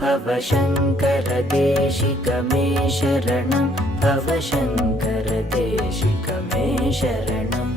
भवशङ्करदेशिकमे शरणं भवशङ्करदेशिकमे शरणं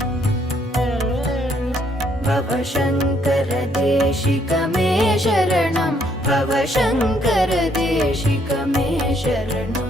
भवशङ्करदेशिकमे शरणं भवशङ्करदेशिकमे शरणं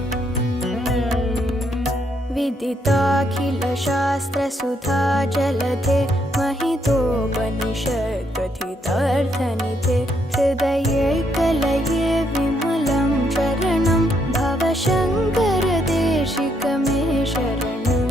विदिताखिलशास्त्रसुधा जलधे महितोपनिषत्कथितार्थनिधे हृदये कलये विमलं शरणं भवशङ्करदेशिकमे शरणं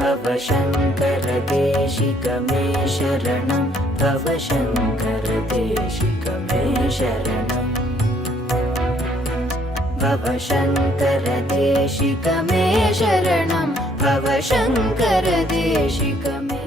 भवशङ्करदेशिकमे शरणं भवशङ्करदेशिकमे शरणं भवशङ्करदेशिकमे शरणं भवशङ्करदेशिकमे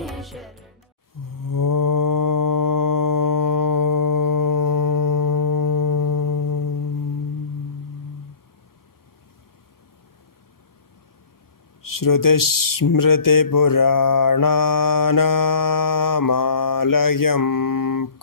श्रुतिस्मृतिपुराणानामालयं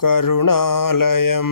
करुणालयं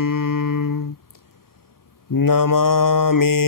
नमामि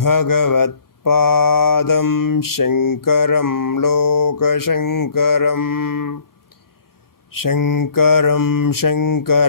भगवत्पादं शङ्करं लोकशङ्करं शङ्करं शङ्कराचार्यं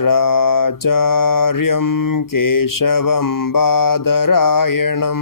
केशवं बादरायणं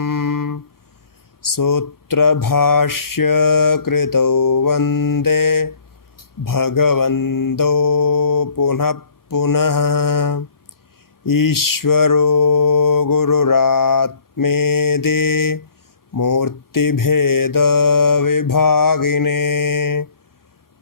सूत्रभाष्यकृतौ वन्दे भगवन्तो पुनः पुनः ईश्वरो गुरुरात्मेति मूर्तिभेदविभागिने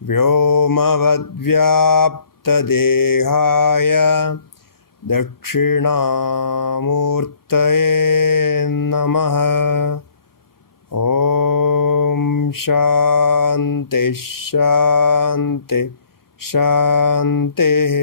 व्योमवद्व्याप्तदेहाय दक्षिणामूर्तये नमः। ॐ शान्ति शान्ति शान्तिः।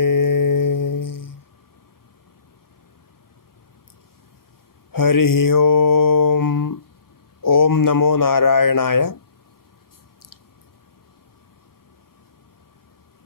हरिः ओम। ओम नमो नारायणाय।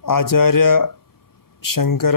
आचार्य शंकर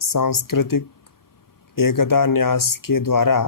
सांस्कृतिक एकता न्यास के द्वारा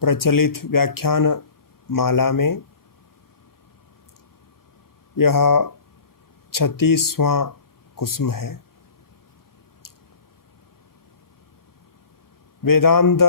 प्रचलित व्याख्यान माला में यह 36वां कुसुम है। वेदांत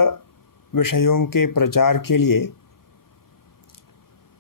विषयों के प्रचार के लिए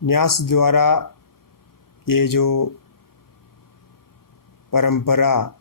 न्यास द्वारा ये जो परंपरा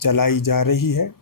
चलाई जा रही है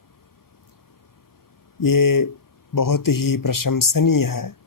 ये बहुत ही प्रशंसनीय है।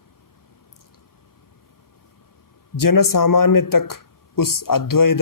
जन सामान्य तक उस अद्वैत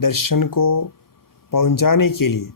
दर्शन को पहुंचाने के लिए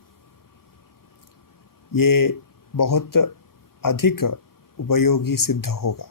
ये बहुत अधिक उपयोगी सिद्ध होगा।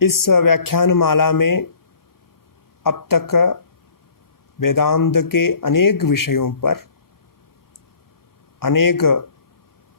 इस व्याख्यान माला में अब तक वेदांत के अनेक विषयों पर अनेक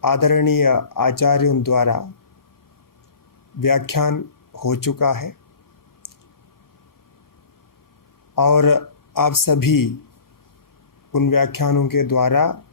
आदरणीय आचार्यों द्वारा व्याख्यान हो चुका है और आप सभी उन व्याख्यानों के द्वारा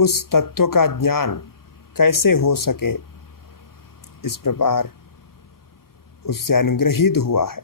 उस तत्व का ज्ञान कैसे हो सके इस प्रकार उससे अनुग्रहित हुआ है।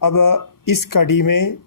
अब इस कड़ी में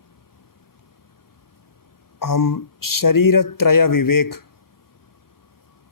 हम शरीर त्रय विवेक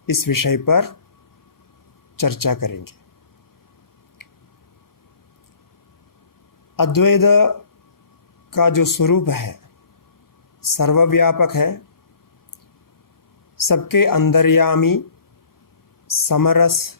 इस विषय पर चर्चा करेंगे। अद्वैत का जो स्वरूप है सर्वव्यापक है, सबके अंतर्यामी, समरस,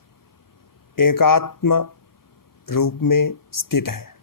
एकात्म रूप में स्थित है।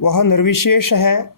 वह निर्विशेष है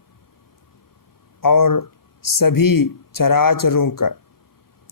और सभी चराचरों का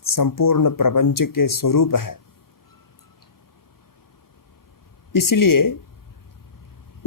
संपूर्ण प्रपंच के स्वरूप है। इसलिए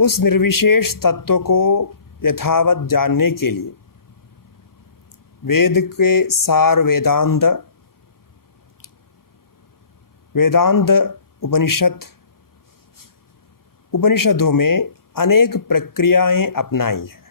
उस निर्विशेष तत्व को यथावत जानने के लिए वेद के सार वेदांत उपनिषदों में अनेक प्रक्रियाएं अपनाई हैं।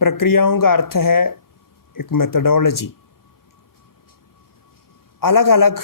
प्रक्रियाओं का अर्थ है एक मेथडोलॉजी। अलग अलग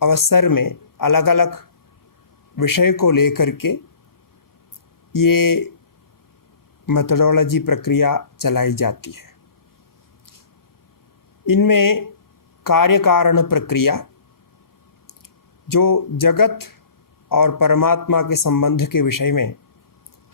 अवसर में अलग अलग विषय को लेकर के ये मेथडोलॉजी प्रक्रिया चलाई जाती है। इनमें कार्य कारण प्रक्रिया जो जगत और परमात्मा के संबंध के विषय में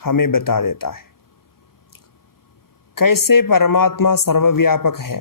हमें बता देता है। कैसे परमात्मा सर्वव्यापक है,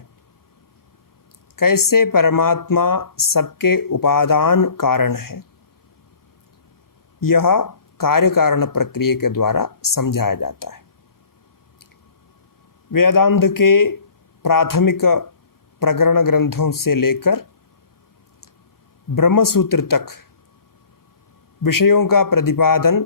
कैसे परमात्मा सबके उपादान कारण है, यह कार्य कारण प्रक्रिया के द्वारा समझाया जाता है। वेदांत के प्राथमिक प्रकरण ग्रंथों से लेकर ब्रह्मसूत्र तक विषयों का प्रतिपादन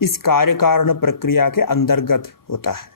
इस कार्य कारण प्रक्रिया के अंतर्गत होता है।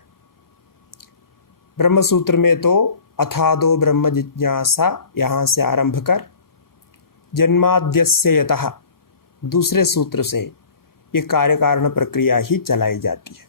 ब्रह्मसूत्र में तो अथादो ब्रह्म जिज्ञासा यहाँ से आरंभ कर जन्माद्यस्य यतः दूसरे सूत्र से ये कार्य कारण प्रक्रिया ही चलाई जाती है।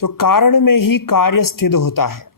तो कारण में ही कार्य स्थित होता है,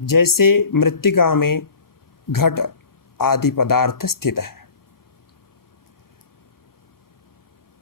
जैसे मृत्तिका में घट आदि पदार्थ स्थित है।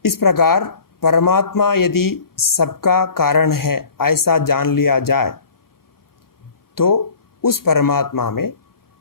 इस प्रकार परमात्मा यदि सबका कारण है ऐसा जान लिया जाए तो उस परमात्मा में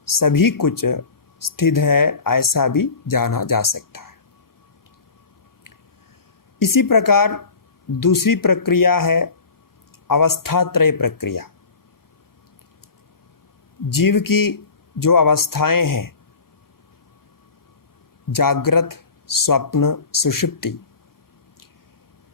सभी कुछ स्थित है ऐसा भी जाना जा सकता है। इसी प्रकार दूसरी प्रक्रिया है अवस्थात्रय प्रक्रिया। जीव की जो अवस्थाएं हैं, जागृत, स्वप्न, सुषुप्ति,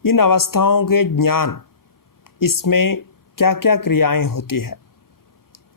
इन अवस्थाओं के ज्ञान, इसमें क्या क्या क्रियाएं होती है,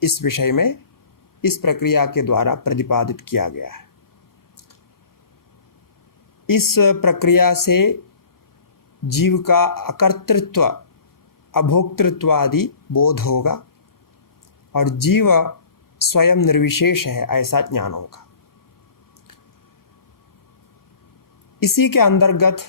इस विषय में इस प्रक्रिया के द्वारा प्रतिपादित किया गया है। इस प्रक्रिया से जीव का अकर्तृत्व, अभोक्तृत्व आदि बोध होगा और जीव स्वयं निर्विशेष है ऐसा ज्ञान होगा। इसी के अंतर्गत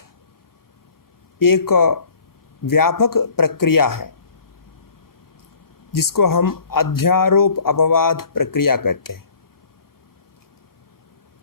एक व्यापक प्रक्रिया है जिसको हम अध्यारोप अपवाद प्रक्रिया कहते हैं।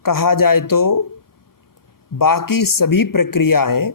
कहा जाए तो बाकी सभी प्रक्रियाएं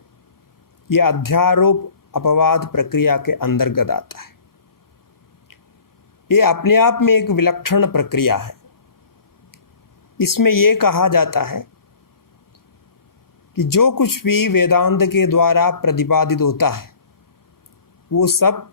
ये अध्यारोप अपवाद प्रक्रिया के अंतर्गत आता है। ये अपने आप में एक विलक्षण प्रक्रिया है। इसमें ये कहा जाता है कि जो कुछ भी वेदांत के द्वारा प्रतिपादित होता है वो सब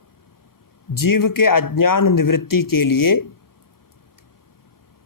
जीव के अज्ञान निवृत्ति के लिए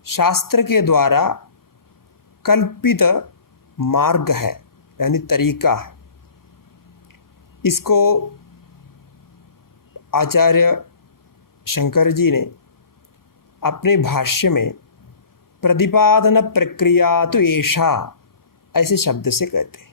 शास्त्र के द्वारा कल्पित मार्ग है, यानी तरीका है। इसको आचार्य शंकर जी ने अपने भाष्य में प्रतिपादन प्रक्रिया तो ऐसा ऐसे शब्द से कहते हैं।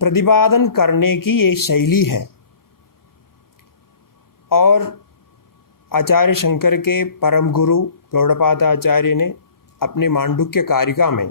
प्रतिपादन करने की ये शैली है। और आचार्य शंकर के परम गुरु गौड़पाद आचार्य ने अपने मांडुक्य कारिका में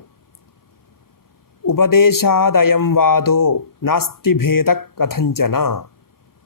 उपदेशादयं वादो नास्ति भेदक कथंचना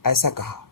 ऐसा कहा।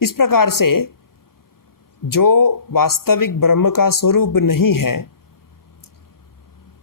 इस प्रकार से जो वास्तविक ब्रह्म का स्वरूप नहीं है,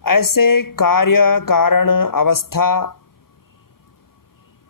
ऐसे कार्य कारण अवस्था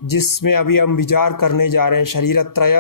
जिसमें अभी हम विचार करने जा रहे हैं, शरीरत्रय,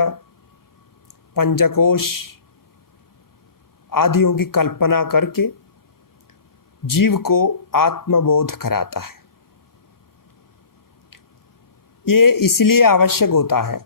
पंचकोश आदियों की कल्पना करके जीव को आत्मबोध कराता है। ये इसलिए आवश्यक होता है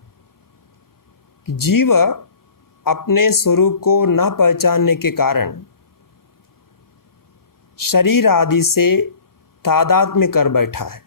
कि जीव अपने स्वरूप को न पहचानने के कारण शरीर आदि से तादात्म्य कर बैठा है,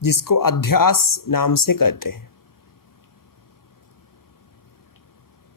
जिसको अध्यास नाम से कहते हैं।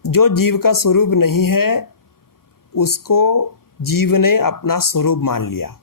जो जीव का स्वरूप नहीं है उसको जीव ने अपना स्वरूप मान लिया।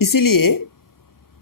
इसलिए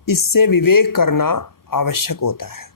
इससे विवेक करना आवश्यक होता है।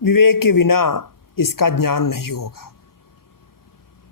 विवेक के बिना इसका ज्ञान नहीं होगा।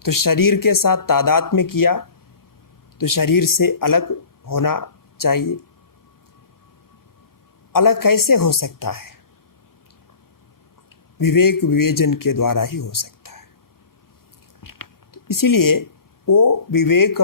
तो शरीर के साथ तादात्म्य किया तो शरीर से अलग होना चाहिए। अलग कैसे हो सकता है? विवेक विवेचन के द्वारा ही हो सकता है। तो इसीलिए वो विवेक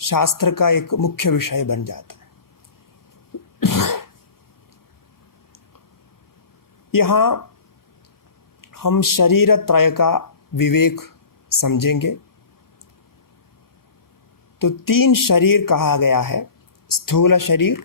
शास्त्र का एक मुख्य विषय बन जाता है। यहाँ हम शरीर त्रय का विवेक समझेंगे। तो 3 शरीर कहा गया है, स्थूल शरीर,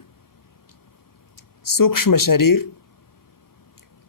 सूक्ष्म शरीर,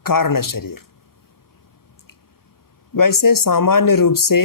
कारण शरीर। वैसे सामान्य रूप से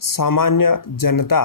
सामान्य जनता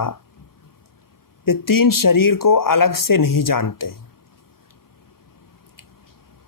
ये 3 शरीर को अलग से नहीं जानते।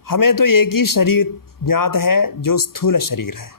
हमें तो एक ही शरीर ज्ञात है जो स्थूल शरीर है।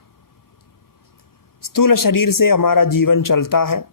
स्थूल शरीर से हमारा जीवन चलता है।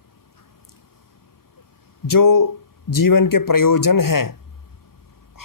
जो जीवन के प्रयोजन हैं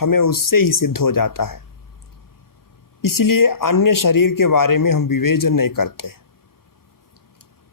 हमें उससे ही सिद्ध हो जाता है। इसलिए अन्य शरीर के बारे में हम विवेचन नहीं करते।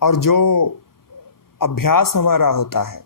और जो अभ्यास हमारा होता है,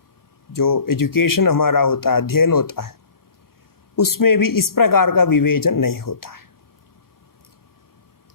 जो एजुकेशन हमारा होता है, अध्ययन होता है, उसमें भी इस प्रकार का विवेचन नहीं होता है।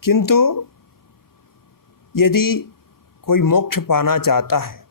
किंतु यदि कोई मोक्ष पाना चाहता है,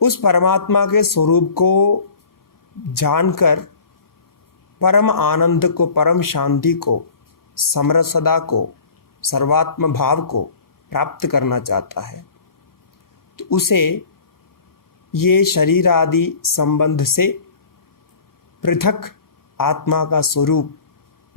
उस परमात्मा के स्वरूप को जानकर परम आनंद को, परम शांति को, समरसता को, सर्वात्म भाव को प्राप्त करना चाहता है, तो उसे ये शरीर आदि संबंध से पृथक आत्मा का स्वरूप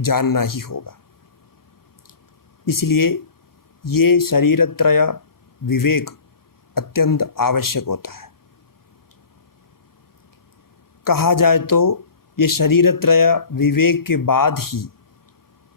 जानना ही होगा। इसलिए ये शरीरत्रय विवेक अत्यंत आवश्यक होता है। कहा जाए तो ये शरीरत्रय विवेक के बाद ही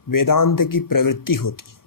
वेदांत की प्रवृत्ति होती है,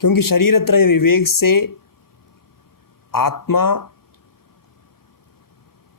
क्योंकि शरीरत्रय विवेक से आत्मा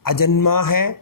अजन्मा है,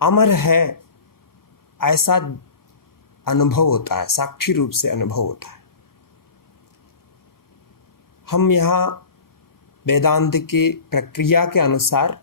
अमर है, ऐसा अनुभव होता है, साक्षी रूप से अनुभव होता है। हम यहाँ वेदांत की प्रक्रिया के अनुसार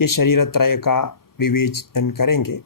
ये शरीरत्रय का विवेचन करेंगे।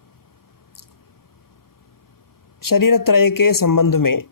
शरीरत्रय के संबंध में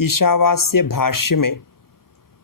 ईशावास्य भाष्य में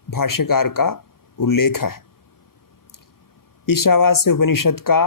भाष्यकार का उल्लेख है। ईशावास्य उपनिषद का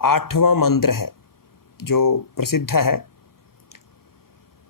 8वां मंत्र है जो प्रसिद्ध है।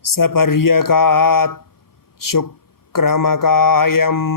सपर्यकात् शुक्रमकायम्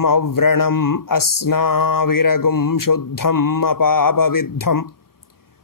अव्रणम् अस्नाविरगुं शुद्धम् अपापविद्धम्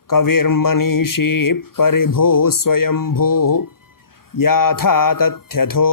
कविर्मनीषी परिभो स्वयंभू याथा तथ्यथो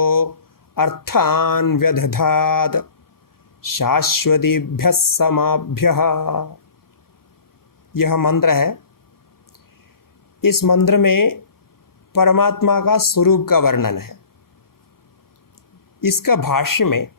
अर्थान् व्यदधात् शाश्वतीभ्यः समाभ्यः। यह मंत्र है। इस मंत्र में परमात्मा का स्वरूप का वर्णन है। इसका भाष्य में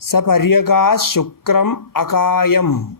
सपर्यकात् शुक्रम अकायम,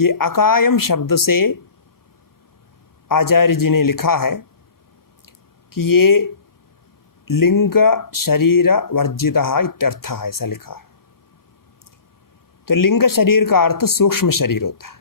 ये अकायम शब्द से आचार्य जी ने लिखा है कि ये लिंग शरीर वर्जितः इत्यर्थः, ऐसा लिखा है। तो लिंग शरीर का अर्थ सूक्ष्म शरीर होता है।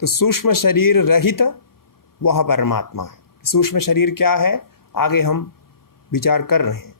तो सूक्ष्म शरीर रहित वह परमात्मा है। सूक्ष्म शरीर क्या है, आगे हम विचार कर रहे हैं।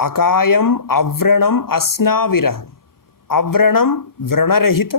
अकायम अव्रणम अस्नाविरह, अव्रणम व्रण रहित,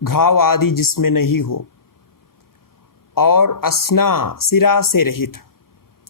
घाव आदि जिसमें नहीं हो, और अस्ना सिरा से रहित,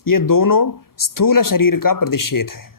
ये दोनों स्थूल शरीर का प्रतिषेध है।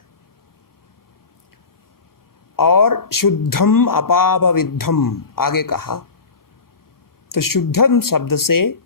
और शुद्धम अपापविद्धम आगे कहा। तो शुद्धम शब्द से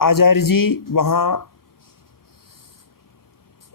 आचार्य जी वहाँ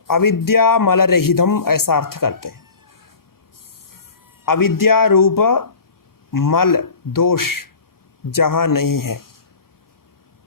अविद्या मल रहितम ऐसा अर्थ करते हैं। अविद्या रूप मल दोष जहाँ नहीं है,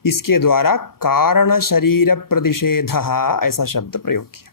इसके द्वारा कारण शरीर प्रतिषेधः ऐसा शब्द प्रयोग किया।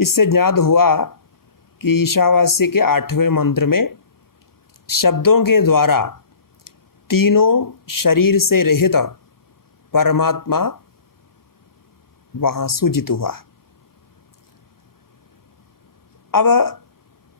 इससे ज्ञात हुआ कि ईशावास्य के 8वें मंत्र में शब्दों के द्वारा तीनों शरीर से रहित परमात्मा वहाँ सूजित हुआ। अब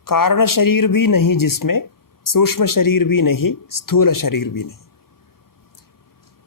कारण शरीर भी नहीं, जिसमें सूक्ष्म शरीर भी नहीं, स्थूल शरीर भी नहीं,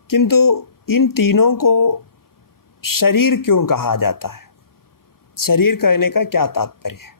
किंतु इन तीनों को शरीर क्यों कहा जाता है? शरीर कहने का क्या तात्पर्य है?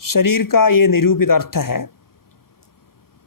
शरीर का ये निरूपित अर्थ है,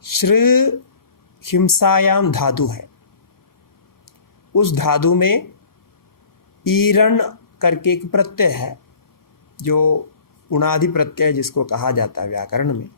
श्र हिंसायाम धातु है, उस धातु में ईरण करके एक प्रत्यय है, जो उणादि प्रत्यय जिसको कहा जाता है व्याकरण में,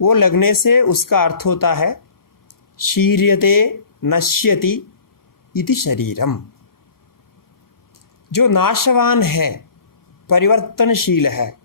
वो लगने से उसका अर्थ होता है शीर्यते नश्यति इति शरीरम। जो नाशवान है, परिवर्तनशील है,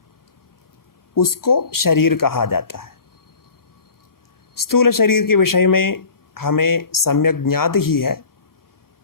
उसको शरीर कहा जाता है। स्थूल शरीर के विषय में हमें सम्यक ज्ञात ही है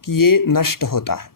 कि ये नष्ट होता है,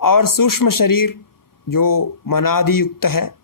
और सूक्ष्म शरीर जो मनादि युक्त है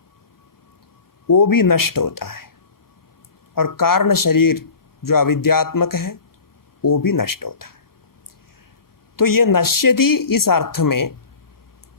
वो भी नष्ट होता है, और कारण शरीर जो अविद्यात्मक है वो भी नष्ट होता है। तो ये नश्यति इस अर्थ में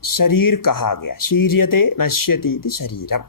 शरीर कहा गया, शीर्यते नश्यति इति शरीरम।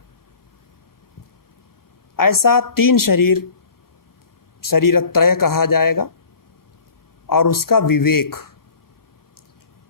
ऐसा तीन शरीर, शरीरत्रय कहा जाएगा। और उसका विवेक,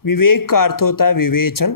विवेक का अर्थ होता है विवेचन,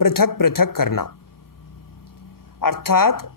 पृथक पृथक करना। अर्थात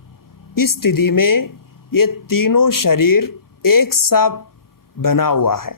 इस स्थिति में ये तीनों शरीर एक साथ बना हुआ है,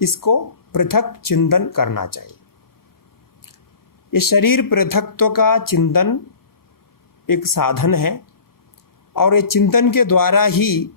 इसको पृथक चिंतन करना चाहिए। ये शरीर पृथकत्व का चिंतन एक साधन है, और ये चिंतन के द्वारा ही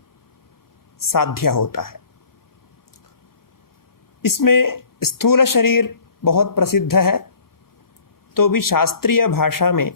साध्य होता है। इसमें स्थूल शरीर बहुत प्रसिद्ध है, तो भी शास्त्रीय भाषा में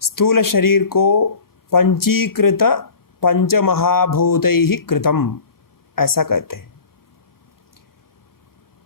स्थूल शरीर को पंचीकृत पंचमहाभूतैः कृतम ऐसा कहते हैं।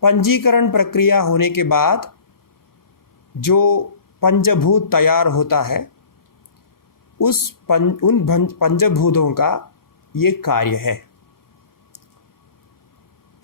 पंजीकरण प्रक्रिया होने के बाद जो पंचभूत तैयार होता है, उन पंचभूतों का ये कार्य है।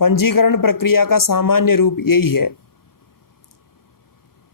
पंजीकरण प्रक्रिया का सामान्य रूप यही है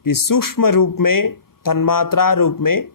कि सूक्ष्म रूप में, तन्मात्रा रूप में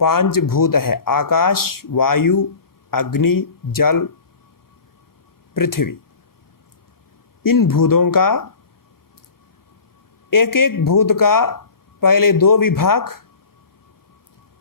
5 भूत है, आकाश, वायु, अग्नि, जल, पृथ्वी। इन भूतों का एक एक भूत का पहले 2 विभाग,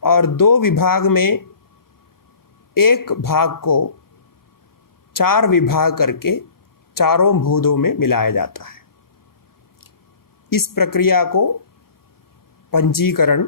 और 2 विभाग में एक भाग को 4 विभाग करके चारों भूतों में मिलाया जाता है। इस प्रक्रिया को पंजीकरण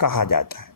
कहा जाता है।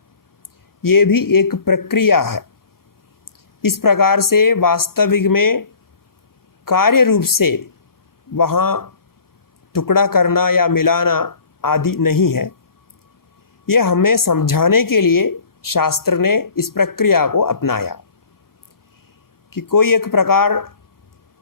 ये भी एक प्रक्रिया है। इस प्रकार से वास्तविक में कार्य रूप से वहाँ टुकड़ा करना या मिलाना आदि नहीं है। यह हमें समझाने के लिए शास्त्र ने इस प्रक्रिया को अपनाया कि कोई एक प्रकार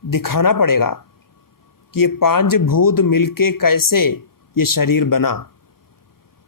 दिखाना पड़ेगा कि ये 5 भूत मिलके कैसे ये शरीर बना।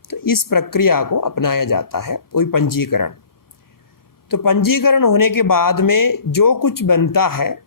तो इस प्रक्रिया को अपनाया जाता है, वही पंजीकरण। तो पंजीकरण होने के बाद में जो कुछ बनता है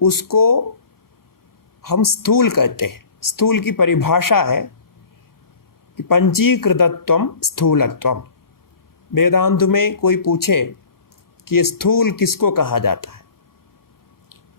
उसको हम स्थूल कहते हैं। स्थूल की परिभाषा है कि पंजीकृतत्वम स्थूलत्वम। वेदांत में कोई पूछे कि ये स्थूल किसको कहा जाता है,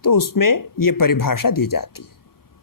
तो उसमें ये परिभाषा दी जाती है।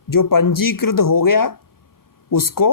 जो पंजीकृत हो गया उसको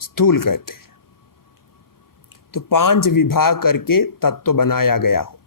स्थूल कहते हैं। तो 5 विभाग करके तत्व बनाया गया हो।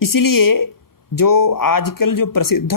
इसलिए जो आजकल जो प्रसिद्ध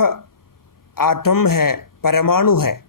आटम है, परमाणु है,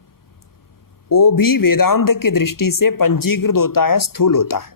वो भी वेदांत की दृष्टि से पंजीकृत होता है, स्थूल होता है।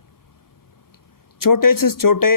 छोटे से छोटे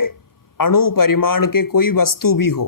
अणु परिमाण के कोई वस्तु भी हो,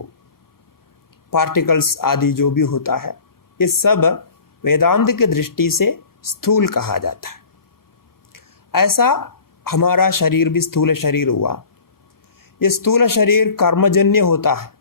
पार्टिकल्स आदि जो भी होता है, ये सब वेदांत की दृष्टि से स्थूल कहा जाता है। ऐसा हमारा शरीर भी स्थूल शरीर हुआ। ये स्थूल शरीर कर्मजन्य होता है,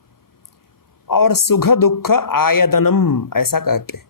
और सुख दुख आयतनम ऐसा कहते हैं।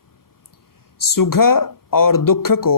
सुख और दुख को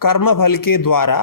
कर्म फल के द्वारा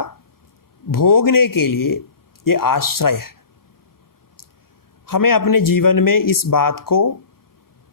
भोगने के लिए ये आश्रय है। हमें अपने जीवन में इस बात को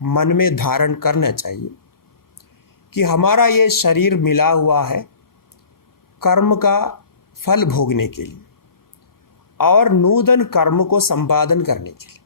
मन में धारण करना चाहिए कि हमारा ये शरीर मिला हुआ है कर्म का फल भोगने के लिए और नूतन कर्म को संपादन करने के लिए।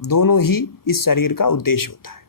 दोनों ही इस शरीर का उद्देश्य होता है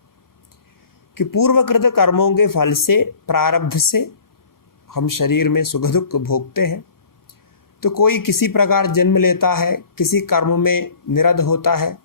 कि पूर्वकृत कर्मों के फल से, प्रारब्ध से हम शरीर में सुख दुख भोगते हैं। तो कोई किसी प्रकार जन्म लेता है, किसी कर्म में निरत होता है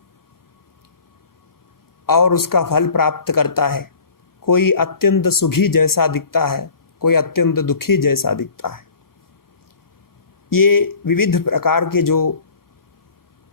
और उसका फल प्राप्त करता है। कोई अत्यंत सुखी जैसा दिखता है, कोई अत्यंत दुखी जैसा दिखता है। ये विविध प्रकार के जो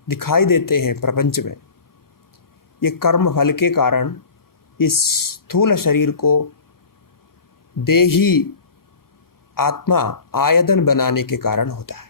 दिखाई देते हैं प्रपंच में, ये कर्म फल के कारण इस स्थूल शरीर को देही आत्मा आयतन बनाने के कारण होता है।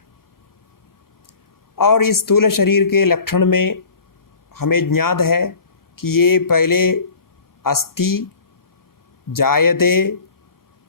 और इस स्थूल शरीर के लक्षण में हमें ज्ञात है कि ये पहले अस्ति, जायते,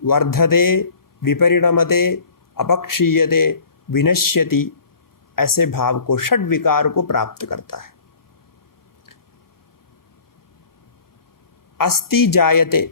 वर्धते, विपरिणमते, अपक्षीयते, विनश्यति, ऐसे भाव को, षड विकार को प्राप्त करता है। अस्ति जायते,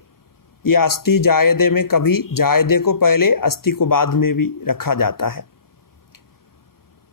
ये अस्ति जायते में कभी जायते को पहले, अस्ति को बाद में भी रखा जाता है।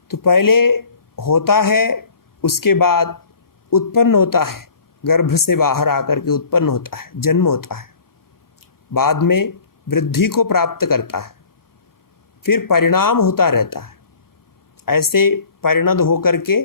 तो पहले होता है, उसके बाद उत्पन्न होता है, गर्भ से बाहर आकर के उत्पन्न होता है, जन्म होता है, बाद में वृद्धि को प्राप्त करता है, फिर परिणाम होता रहता है। ऐसे परिणत होकर के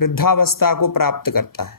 वृद्धावस्था को प्राप्त करता है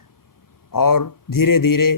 और धीरे धीरे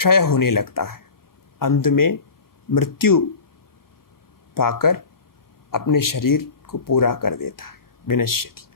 क्षय होने लगता है। अंत में मृत्यु पाकर अपने शरीर को पूरा कर देता है, विनश्यति।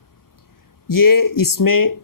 ये इसमें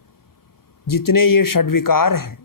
जितने ये षड्विकार हैं,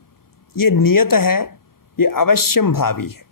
ये नियत है, ये अवश्यम भावी है।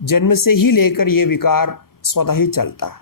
जन्म से ही लेकर ये विकार स्वतः ही चलता है।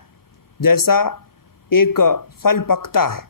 जैसा एक फल पकता है,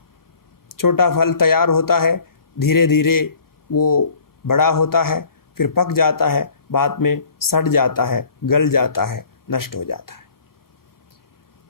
छोटा फल तैयार होता है, धीरे धीरे वो बड़ा होता है, फिर पक जाता है, बाद में सड़ जाता है, गल जाता है, नष्ट हो जाता है।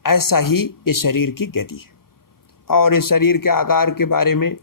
ऐसा ही ये शरीर की गति है। और इस शरीर के आकार के बारे में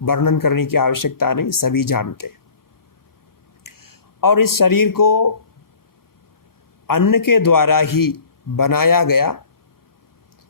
वर्णन करने की आवश्यकता नहीं, सभी जानते हैं। और इस शरीर को अन्न के द्वारा ही बनाया गया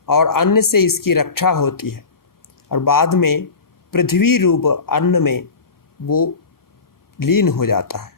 और अन्न से इसकी रक्षा होती है और बाद में पृथ्वी रूप अन्न में वो लीन हो जाता है।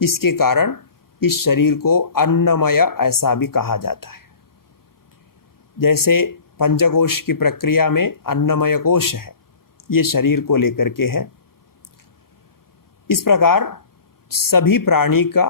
इसके कारण इस शरीर को अन्नमय ऐसा भी कहा जाता है। जैसे पंचकोश की प्रक्रिया में अन्नमय कोश है, ये शरीर को लेकर के है। इस प्रकार सभी प्राणी का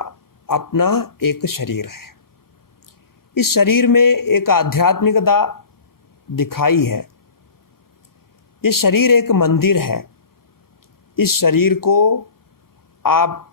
अपना एक शरीर है। इस शरीर में एक आध्यात्मिकता दिखाई है। ये शरीर एक मंदिर है। इस शरीर को आप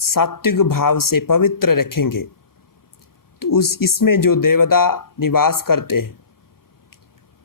सात्विक भाव से पवित्र रखेंगे तो इसमें जो देवता निवास करते हैं,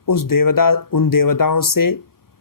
उन देवताओं से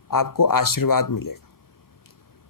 आपको आशीर्वाद मिलेगा।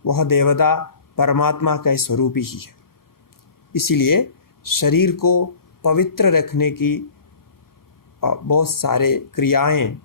वह देवता परमात्मा का स्वरूप ही है। इसीलिए शरीर को पवित्र रखने की बहुत सारे क्रियाएं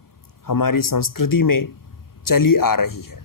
हमारी संस्कृति में चली आ रही है,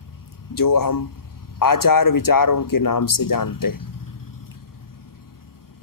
जो हम आचार विचारों के नाम से जानते हैं।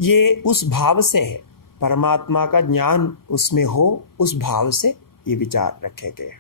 ये उस भाव से है, परमात्मा का ज्ञान उसमें हो, उस भाव से ये विचार रखे गए।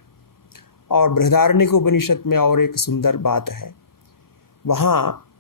और बृहदारण्यक उपनिषद में और एक सुंदर बात है, वहाँ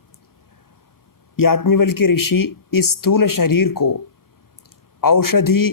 याज्ञवल्क्य ऋषि इस स्थूल शरीर को औषधि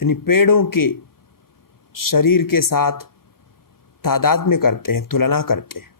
यानी पेड़ों के शरीर के साथ तादात्म्य करते हैं, तुलना करते हैं।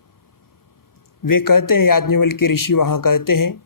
वे कहते हैं, याज्ञवल्क्य ऋषि वहाँ कहते हैं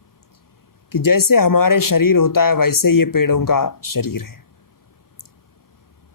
कि जैसे हमारे शरीर होता है वैसे ये पेड़ों का शरीर है।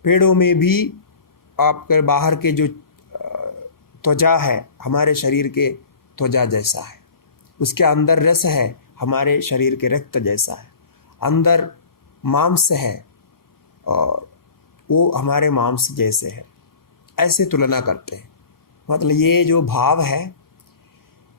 पेड़ों में भी आपके बाहर के जो त्वचा है हमारे शरीर के त्वचा जैसा है, उसके अंदर रस है हमारे शरीर के रक्त जैसा है, अंदर मांस है और वो हमारे मांस जैसे है। ऐसे तुलना करते हैं। मतलब ये जो भाव है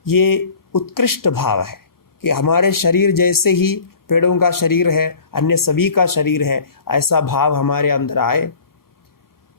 ये उत्कृष्ट भाव है कि हमारे शरीर जैसे ही पेड़ों का शरीर है, अन्य सभी का शरीर है, ऐसा भाव हमारे अंदर आए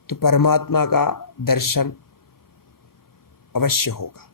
तो परमात्मा का दर्शन अवश्य होगा।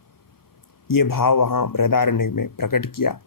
ये भाव वहाँ बृहदारण्यक में प्रकट किया।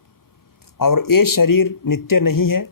और ये शरीर नित्य नहीं है।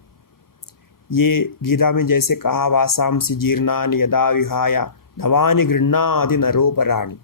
ये गीता में जैसे कहा, वासांसि जीर्णानि यदा विहाय नवानि गृह्णाति नरोपराणि,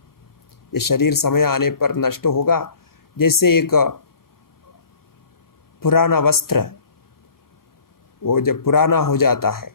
ये शरीर समय आने पर नष्ट होगा। जैसे एक पुराना वस्त्र, वो जब पुराना हो जाता है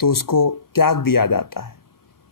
तो उसको त्याग दिया जाता है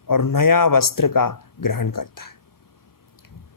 और नया वस्त्र का ग्रहण करता है।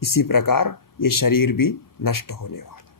इसी प्रकार ये शरीर भी नष्ट होने वाला।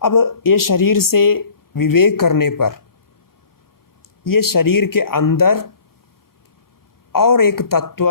अब ये शरीर से विवेक करने पर ये शरीर के अंदर और एक तत्व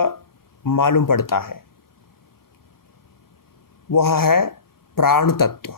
मालूम पड़ता है, वह है प्राण तत्व,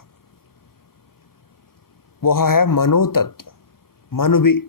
वह है मनोतत्व। मन भी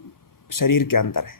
शरीर के अंदर है।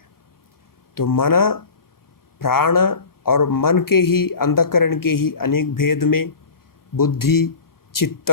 तो मन, प्राण और मन के ही, अंतःकरण के ही अनेक भेद में बुद्धि, चित्त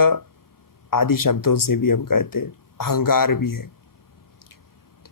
आदि शब्दों से भी हम कहते हैं, अहंकार भी है।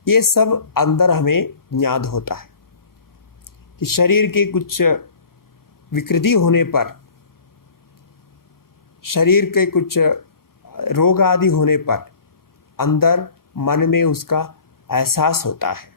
ये सब अंदर हमें ज्ञात होता है कि शरीर के कुछ विकृति होने पर, शरीर के कुछ रोग आदि होने पर अंदर मन में उसका एहसास होता है।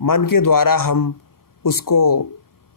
मन के द्वारा हम उसको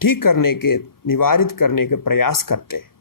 ठीक करने के, निवारित करने के प्रयास करते हैं।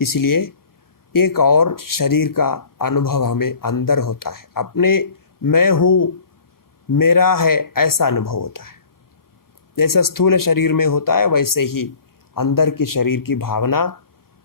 इसलिए एक और शरीर का अनुभव हमें अंदर होता है। अपने मैं हूँ, मेरा है, ऐसा अनुभव होता है। जैसा स्थूल शरीर में होता है वैसे ही अंदर की शरीर की भावना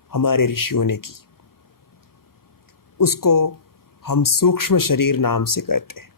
हमारे ऋषियों ने की। उसको हम सूक्ष्म शरीर नाम से कहते हैं।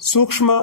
सूक्ष्म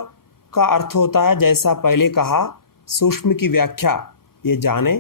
का अर्थ होता है, जैसा पहले कहा, सूक्ष्म की व्याख्या ये जाने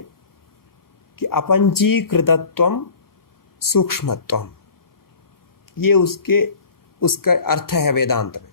कि अपंचीकृतत्वम सूक्ष्मत्वम, ये उसका अर्थ है वेदांत में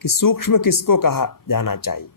कि सूक्ष्म किसको कहा जाना चाहिए,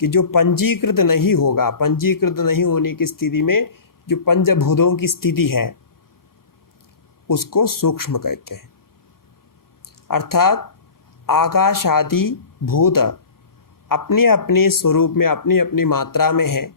कि जो पंजीकृत नहीं होगा। पंजीकृत नहीं होने की स्थिति में जो पंचभूतों की स्थिति है उसको सूक्ष्म कहते हैं। अर्थात आकाश आदि भूत अपने अपने स्वरूप में, अपनी अपनी मात्रा में है,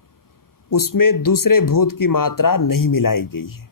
उसमें दूसरे भूत की मात्रा नहीं मिलाई गई है।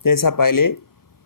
जैसा पहले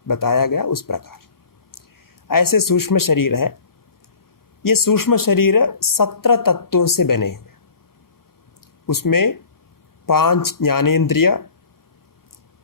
बताया गया उस प्रकार ऐसे सूक्ष्म शरीर है। ये सूक्ष्म शरीर 17 तत्वों से बने हुए, उसमें 5 ज्ञानेंद्रिय,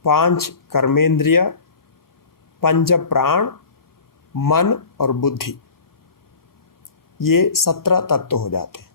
5 कर्मेंद्रिय, 5 प्राण, मन और बुद्धि, ये 17 तत्व हो जाते हैं।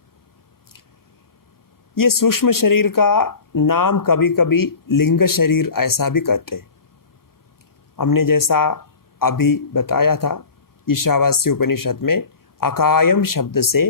ये सूक्ष्म शरीर का नाम कभी कभी लिंग शरीर ऐसा भी कहते हैं। हमने जैसा अभी बताया था, ईशावास्य उपनिषद में अकायम शब्द से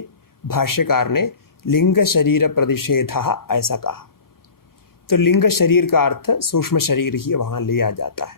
भाष्यकार ने लिंग शरीर प्रतिषेधः ऐसा कहा। तो लिंग शरीर का अर्थ सूक्ष्म शरीर ही वहाँ लिया जाता है।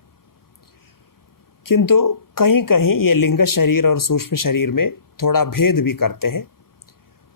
किंतु कहीं कहीं ये लिंग शरीर और सूक्ष्म शरीर में थोड़ा भेद भी करते हैं।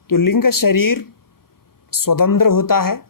तो लिंग शरीर स्वतंत्र होता है,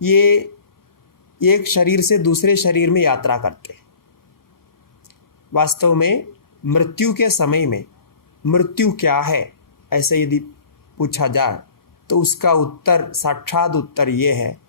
ये एक शरीर से दूसरे शरीर में यात्रा करते हैं। वास्तव में मृत्यु के समय में मृत्यु क्या है ऐसे यदि पूछा जाए तो उसका उत्तर, साक्षात उत्तर ये है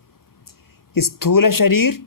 कि स्थूल शरीर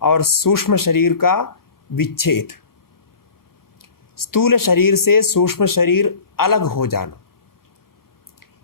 और सूक्ष्म शरीर का विच्छेद, स्थूल शरीर से सूक्ष्म शरीर अलग हो जाना,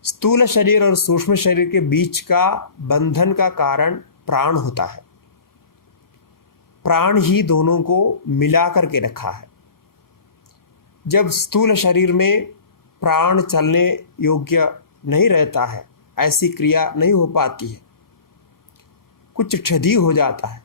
स्थूल शरीर और सूक्ष्म शरीर के बीच का बंधन का कारण प्राण होता है। प्राण ही दोनों को मिला करके रखा है। जब स्थूल शरीर में प्राण चलने योग्य नहीं रहता है, ऐसी क्रिया नहीं हो पाती है, कुछ क्षति हो जाता है,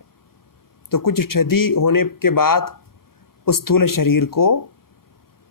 तो कुछ क्षति होने के बाद उस स्थूल शरीर को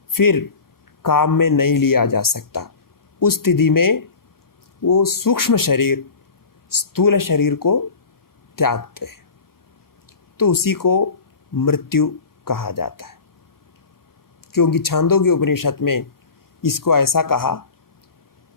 फिर काम में नहीं लिया जा सकता। उस स्थिति में वो सूक्ष्म शरीर स्थूल शरीर को त्यागते हैं, तो उसी को मृत्यु कहा जाता है। क्योंकि छांदोग्य उपनिषद में इसको ऐसा कहा,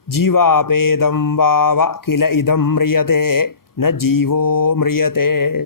जीवापेदं वाव किल इदं म्रियते न जीवो म्रियते,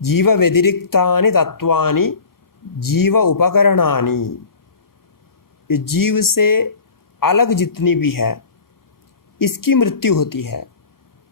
जीव व्यतिरिक्तानि तत्वानि जीव उपकरणानि। ये जीव से अलग जितनी भी है इसकी मृत्यु होती है,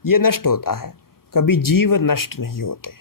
ये नष्ट होता है, कभी जीव नष्ट नहीं होते।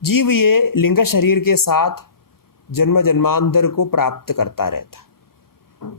जीव ये लिंग शरीर के साथ जन्म जन्मांतर को प्राप्त करता रहता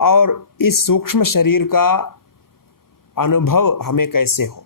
और इस सूक्ष्म शरीर का अनुभव हमें कैसे हो।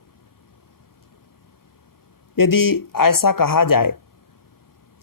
यदि ऐसा कहा जाए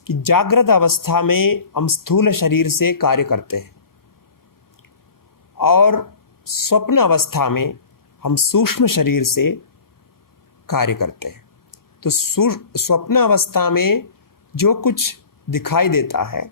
कि जागृत अवस्था में हम स्थूल शरीर से कार्य करते हैं और स्वप्न अवस्था में हम सूक्ष्म शरीर से कार्य करते हैं, तो स्वप्न अवस्था में जो कुछ दिखाई देता है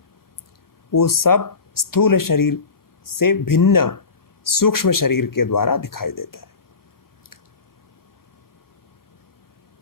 वो सब स्थूल शरीर से भिन्न सूक्ष्म शरीर के द्वारा दिखाई देता है।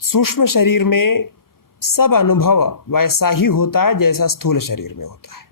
सूक्ष्म शरीर में सब अनुभव वैसा ही होता है जैसा स्थूल शरीर में होता है।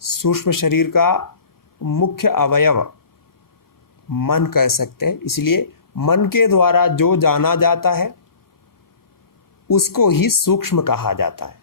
सूक्ष्म शरीर का मुख्य अवयव मन कह सकते हैं, इसलिए मन के द्वारा जो जाना जाता है उसको ही सूक्ष्म कहा जाता है।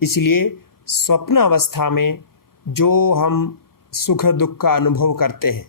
इसलिए स्वप्न अवस्था में जो हम सुख दुख का अनुभव करते हैं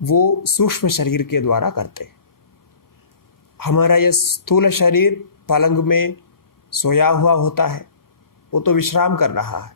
वो सूक्ष्म शरीर के द्वारा करते हैं। हमारा यह स्थूल शरीर पलंग में सोया हुआ होता है, वो तो विश्राम कर रहा है,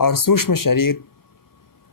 और सूक्ष्म शरीर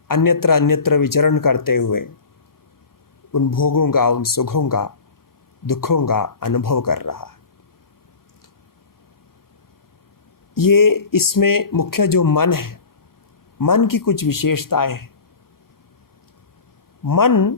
अन्यत्र अन्यत्र विचरण करते हुए उन भोगों का, उन सुखों का, दुखों का अनुभव कर रहा है। ये इसमें मुख्य जो मन है, मन की कुछ विशेषताएं हैं। मन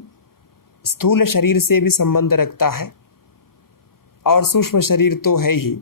स्थूल शरीर से भी संबंध रखता है और सूक्ष्म शरीर तो है ही,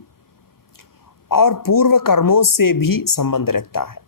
और पूर्व कर्मों से भी संबंध रखता है,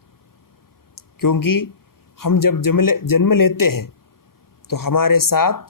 क्योंकि हम जब जन्म लेते हैं तो हमारे साथ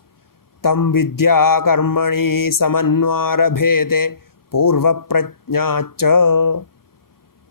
तम विद्या कर्मणि समन्वय भेदे पूर्व प्रज्ञा च,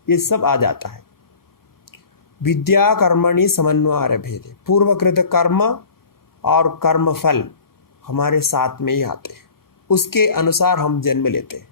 ये सब आ जाता है। विद्या कर्मणि समन्वय भेदे, पूर्वकृत कर्म और कर्म फल हमारे साथ में ही आते हैं, उसके अनुसार हम जन्म लेते हैं।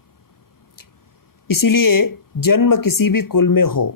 इसीलिए जन्म किसी भी कुल में हो,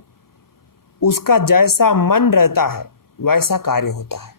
उसका जैसा मन रहता है वैसा कार्य होता है।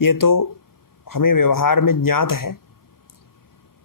ये तो हमें व्यवहार में ज्ञात है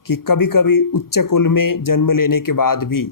कि कभी कभी उच्च कुल में जन्म लेने के बाद भी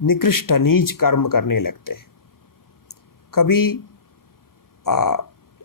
निकृष्ट नीच कर्म करने लगते हैं। कभी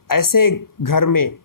ऐसे घर में,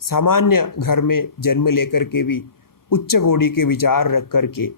सामान्य घर में जन्म लेकर के भी उच्च कोटि के विचार रख करके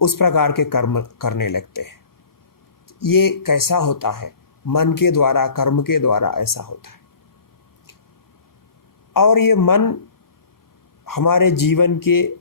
उस प्रकार के कर्म करने लगते हैं। ये कैसा होता है? मन के द्वारा, कर्म के द्वारा ऐसा होता है। और ये मन हमारे जीवन के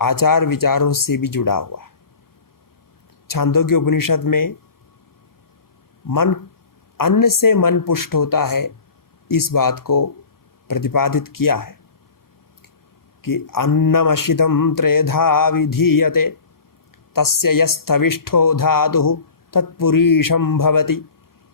आचार विचारों से भी जुड़ा हुआ है। छांदोग्य उपनिषद में मन, अन्न से मन पुष्ट होता है, इस बात को प्रतिपादित किया है कि अन्नमशितं त्रेधा विधीयते तस्य यस्थविष्ठो धातुः तत्पुरीशं भवति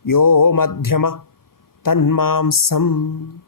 यो मध्यम तन्मांसम,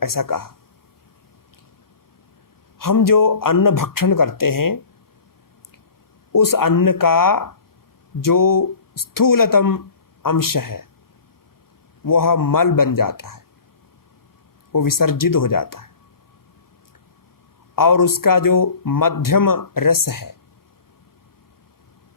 ऐसा कहा। हम जो अन्न भक्षण करते हैं उस अन्न का जो स्थूलतम अंश है वह मल बन जाता है, वो विसर्जित हो जाता है, और उसका जो मध्यम रस है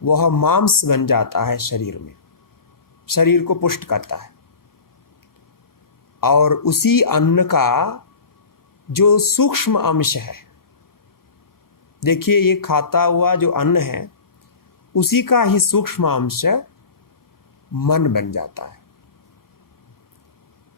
वह मांस बन जाता है शरीर में, शरीर को पुष्ट करता है। और उसी अन्न का जो सूक्ष्म अंश है, देखिए ये खाता हुआ जो अन्न है उसी का ही सूक्ष्म अंश मन बन जाता है।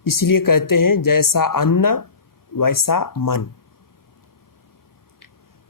इसलिए कहते हैं जैसा अन्न वैसा मन।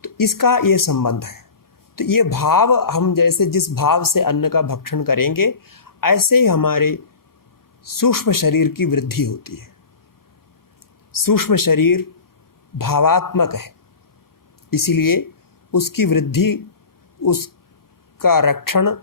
तो इसका ये संबंध है। तो ये भाव, हम जैसे जिस भाव से अन्न का भक्षण करेंगे ऐसे ही हमारे सूक्ष्म शरीर की वृद्धि होती है। सूक्ष्म शरीर भावात्मक है, इसलिए उसकी वृद्धि, उसका रक्षण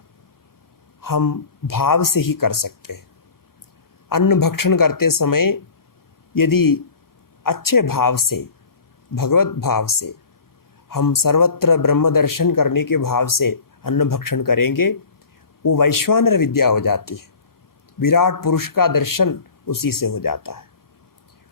हम भाव से ही कर सकते हैं। अन्न भक्षण करते समय यदि अच्छे भाव से, भगवत भाव से, हम सर्वत्र ब्रह्म दर्शन करने के भाव से अन्न भक्षण करेंगे, वो वैश्वानर विद्या हो जाती है। विराट पुरुष का दर्शन उसी से हो जाता है।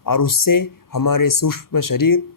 और उससे हमारे सूक्ष्म शरीर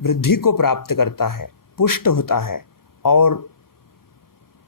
वृद्धि को प्राप्त करता है, पुष्ट होता है और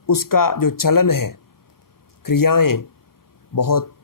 उसका जो चलन है, क्रियाएं बहुत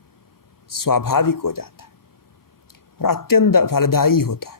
स्वाभाविक हो जाता है और अत्यंत फलदायी होता है।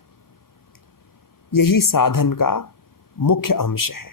यही साधन का मुख्य अंश है।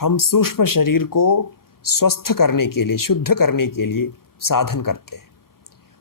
हम सूक्ष्म शरीर को स्वस्थ करने के लिए, शुद्ध करने के लिए साधन करते हैं।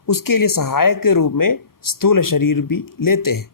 उसके लिए सहायक के रूप में स्थूल शरीर भी लेते हैं,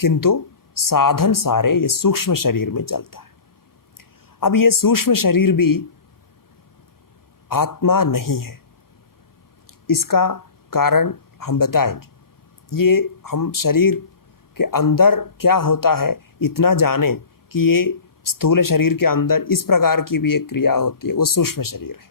किंतु साधन सारे ये सूक्ष्म शरीर में चलता है। अब ये सूक्ष्म शरीर भी आत्मा नहीं है। इसका कारण हम बताएंगे। ये हम शरीर के अंदर क्या होता है इतना जाने कि ये स्थूल शरीर के अंदर इस प्रकार की भी एक क्रिया होती है, वो सूक्ष्म शरीर है।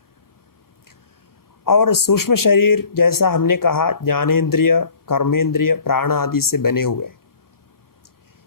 और सूक्ष्म शरीर जैसा हमने कहा ज्ञानेंद्रिय, कर्मेंद्रिय, प्राण आदि से बने हुए हैं।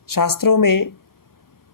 शास्त्रों में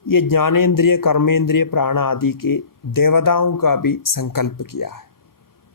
ये ज्ञानेंद्रिय, कर्मेंद्रिय, प्राण आदि के देवताओं का भी संकल्प किया है।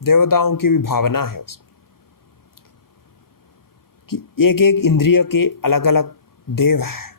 देवताओं की भी भावना है उसमें कि एक एक इंद्रिय के अलग अलग देव हैं।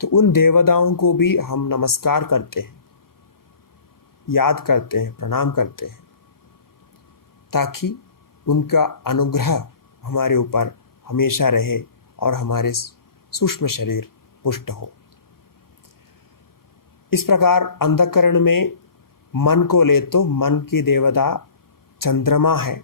तो उन देवताओं को भी हम नमस्कार करते हैं, याद करते हैं, प्रणाम करते हैं, ताकि उनका अनुग्रह हमारे ऊपर हमेशा रहे और हमारे सूक्ष्म शरीर पुष्ट हो। इस प्रकार अंतःकरण में मन को ले तो मन की देवता चंद्रमा है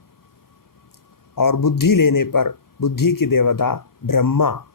और बुद्धि लेने पर बुद्धि की देवता ब्रह्मा,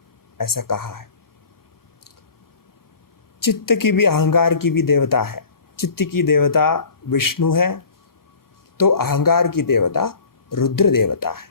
ऐसा कहा है। चित्त की भी, अहंकार की भी देवता है। चित्त की देवता विष्णु है तो अहंकार की देवता रुद्र देवता है।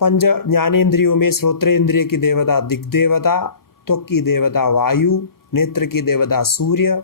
पंच ज्ञानेंद्रियों में श्रोत्रेंद्रिय की देवता दिग्देवता, त्वक की देवता वायु, नेत्र की देवता सूर्य,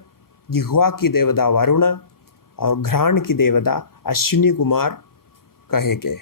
जिह्वा की देवता वरुण और घ्राण की देवता अश्विनी कुमार कहे गए।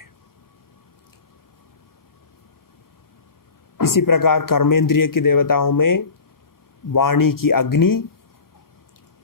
इसी प्रकार कर्मेंद्रिय की देवताओं में वाणी की अग्नि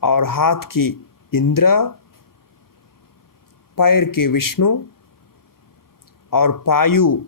और हाथ की इंद्र, पैर के विष्णु और पायु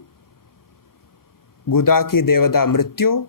गुदा की देवता मृत्यु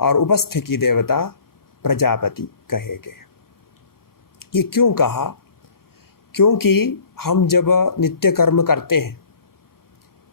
और उपस्थ की देवता प्रजापति कहे गए। ये क्यों कहा? क्योंकि हम जब नित्य कर्म करते हैं,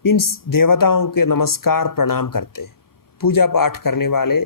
इन देवताओं के नमस्कार प्रणाम करते हैं। पूजा पाठ करने वाले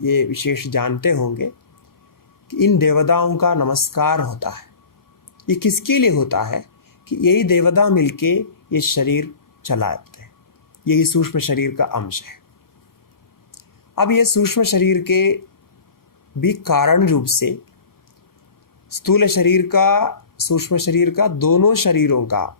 ये विशेष जानते होंगे कि इन देवताओं का नमस्कार होता है। ये किसके लिए होता है? कि यही देवता मिलके ये शरीर चलाते हैं। यही सूक्ष्म शरीर का अंश है। अब ये सूक्ष्म शरीर के भी कारण रूप से स्थूल शरीर का, सूक्ष्म शरीर का, दोनों शरीरों का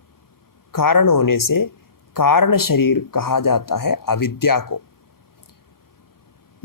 कारण होने से कारण शरीर कहा जाता है अविद्या को।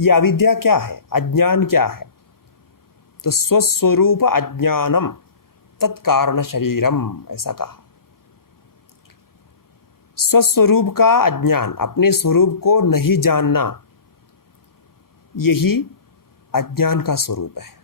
यह अविद्या क्या है? अज्ञान क्या है? तो स्वस्वरूप अज्ञानम तत्कारण शरीरम, ऐसा कहा। स्वस्वरूप का अज्ञान, अपने स्वरूप को नहीं जानना, यही अज्ञान का स्वरूप है।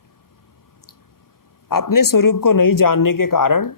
अपने स्वरूप को नहीं जानने के कारण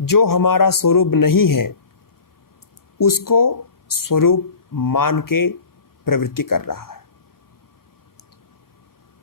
जो हमारा स्वरूप नहीं है उसको स्वरूप मान के प्रवृत्ति कर रहा है।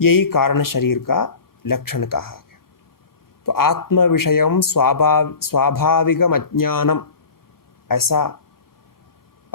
यही कारण शरीर का लक्षण कहा गया। तो आत्म विषयम स्वाभाविकम अज्ञानम, ऐसा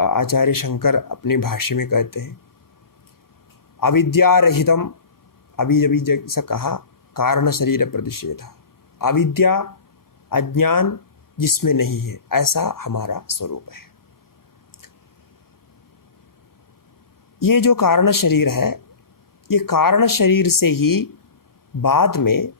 आचार्य शंकर अपने भाष्य में कहते हैं। अविद्यारहितम, अभी जैसा कहा, कारण शरीर प्रतिषेध। अविद्या, अज्ञान जिसमें नहीं है, ऐसा हमारा स्वरूप है। ये जो कारण शरीर है, ये कारण शरीर से ही बाद में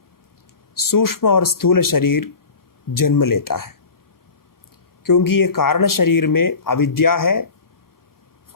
सूक्ष्म और स्थूल शरीर जन्म लेता है। क्योंकि ये कारण शरीर में अविद्या है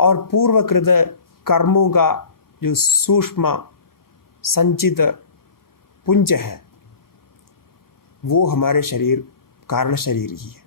और पूर्वकृत कर्मों का जो सूक्ष्म संचित पुंज है, वो हमारे शरीर कारण शरीर ही है,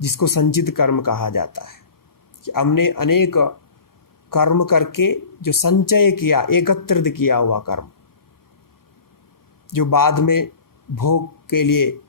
जिसको संचित कर्म कहा जाता है। कि हमने अनेक कर्म करके जो संचय किया, एकत्रित किया हुआ कर्म, जो बाद में भोग के लिए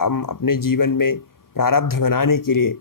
हम अपने जीवन में प्रारब्ध बनाने के लिए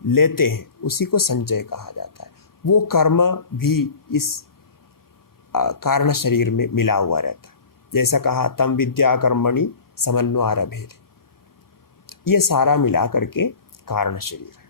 लेते हैं उसी को संचय कहा जाता है। वो कर्म भी इस कारण शरीर में मिला हुआ रहता है। जैसा कहा तम विद्या कर्मणि समन्वयारभेद, ये सारा मिला करके कारण शरीर है।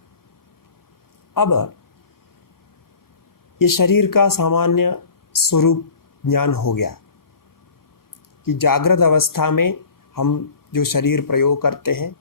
अब ये शरीर का सामान्य स्वरूप ज्ञान हो गया कि जागृत अवस्था में हम जो शरीर प्रयोग करते हैं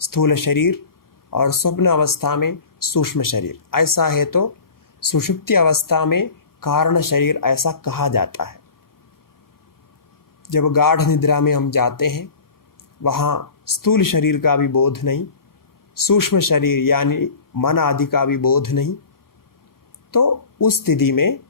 स्थूल शरीर, और स्वप्न अवस्था में सूक्ष्म शरीर। ऐसा है तो सुषुप्ति अवस्था में कारण शरीर ऐसा कहा जाता है। जब गाढ़ निद्रा में हम जाते हैं वहाँ स्थूल शरीर का भी बोध नहीं, सूक्ष्म शरीर यानी मन आदि का भी बोध नहीं, तो उस स्थिति में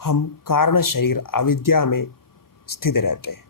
हम कारण शरीर अविद्या में स्थित रहते हैं।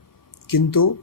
किंतु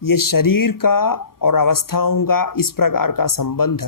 ये शरीर का और अवस्थाओं का इस प्रकार का संबंध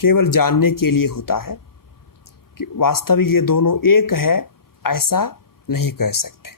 केवल जानने के लिए होता है कि वास्तविक ये दोनों एक है ऐसा नहीं कह सकते।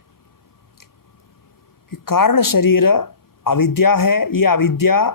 कि कारण शरीर अविद्या है, ये अविद्या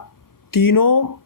तीनों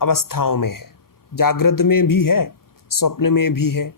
अवस्थाओं में है, जागृत में भी है, स्वप्न में भी है,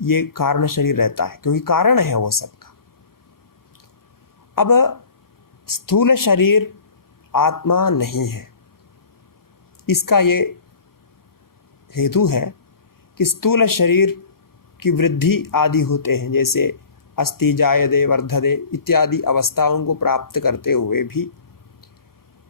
ये कारण शरीर रहता है क्योंकि कारण है वो सबका। अब स्थूल शरीर आत्मा नहीं है, इसका ये हेतु है कि स्थूल शरीर की वृद्धि आदि होते हैं, जैसे अस्ति जायते वर्धते इत्यादि अवस्थाओं को प्राप्त करते हुए भी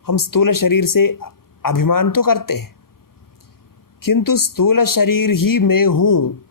हम स्थूल शरीर से अभिमान तो करते हैं, किंतु स्थूल शरीर ही मैं हूँ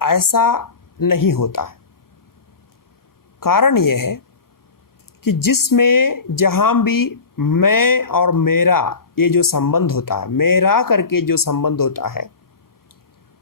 ऐसा नहीं होता है। कारण यह है कि जिसमें जहाँ भी मैं और मेरा ये जो संबंध होता है, मेरा करके जो संबंध होता है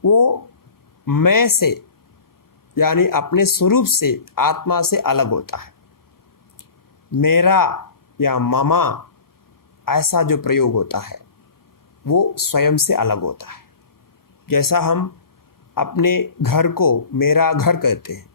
वो मैं से यानी अपने स्वरूप से आत्मा से अलग होता है। मेरा या ममा ऐसा जो प्रयोग होता है वो स्वयं से अलग होता है। जैसा हम अपने घर को मेरा घर कहते हैं,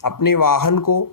अपने वाहन को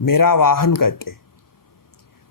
मेरा वाहन कहते हैं,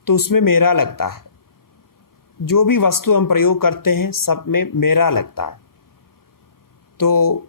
तो उसमें मेरा लगता है। जो भी वस्तु हम प्रयोग करते हैं सब में मेरा लगता है। तो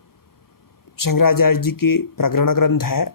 शंकराचार्य जी की प्रकरण ग्रंथ है,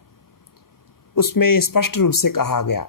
उसमें स्पष्ट रूप से कहा गया,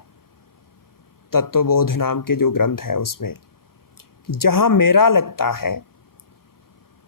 तत्वबोध नाम के जो ग्रंथ है उसमें, जहाँ मेरा लगता है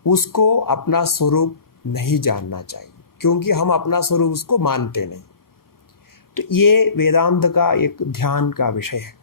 उसको अपना स्वरूप नहीं जानना चाहिए, क्योंकि हम अपना स्वरूप उसको मानते नहीं। तो ये वेदांत का एक ध्यान का विषय है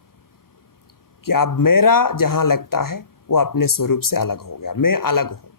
कि अब मेरा जहाँ लगता है वो अपने स्वरूप से अलग हो गया, मैं अलग हूँ।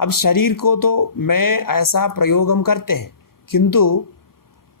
अब शरीर को तो मैं ऐसा प्रयोग हम करते हैं, किंतु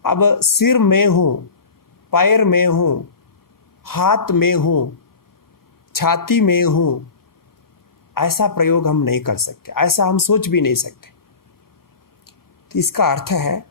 अब सिर में हूँ, पैर में हूँ, हाथ में हूँ, छाती में हूँ, ऐसा प्रयोग हम नहीं कर सकते, ऐसा हम सोच भी नहीं सकते। तो इसका अर्थ है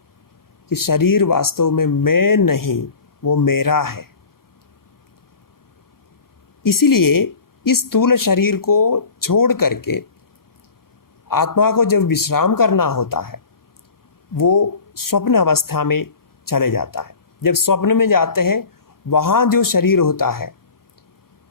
कि शरीर वास्तव में मैं नहीं, वो मेरा है। इसीलिए इस स्थूल शरीर को छोड़ करके आत्मा को जब विश्राम करना होता है वो स्वप्न अवस्था में चले जाता है। जब स्वप्न में जाते हैं वहाँ जो शरीर होता है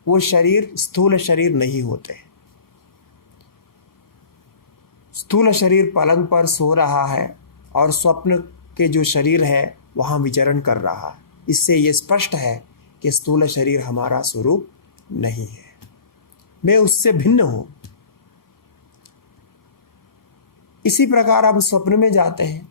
वो शरीर स्थूल शरीर नहीं होते हैं। स्थूल शरीर पलंग पर सो रहा है और स्वप्न के जो शरीर है वहाँ विचरण कर रहा है। इससे ये स्पष्ट है कि स्थूल शरीर हमारा स्वरूप नहीं है, मैं उससे भिन्न हूँ। इसी प्रकार अब स्वप्न में जाते हैं,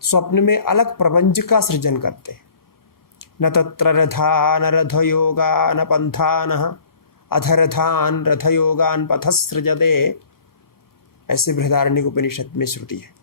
स्वप्न में अलग प्रपंच का सृजन करते हैं। न तत्र रथा न रथयोगा न पंथा न अधरथान रथयोगान पथसृजते, ऐसे बृहदारण्यक उपनिषद में श्रुति है।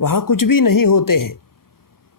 वहाँ कुछ भी नहीं होते हैं,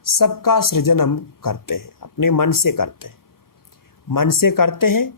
सबका सृजन हम करते हैं, अपने मन से करते हैं। मन से करते हैं,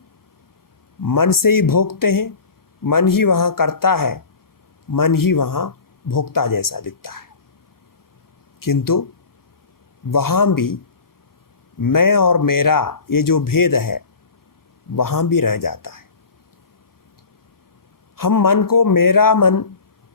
मन से ही भोगते हैं, मन ही वहाँ करता है, मन ही वहाँ भोक्ता जैसा दिखता है। किंतु वहाँ भी मैं और मेरा ये जो भेद है वहाँ भी रह जाता है। हम मन को मेरा मन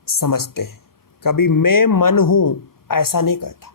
समझते हैं, कभी मैं मन हूँ ऐसा नहीं कहता।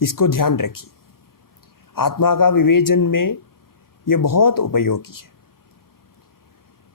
इसको ध्यान रखिए, आत्मा का विवेचन में ये बहुत उपयोगी है।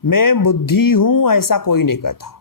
मैं बुद्धि हूं ऐसा कोई नहीं कहता।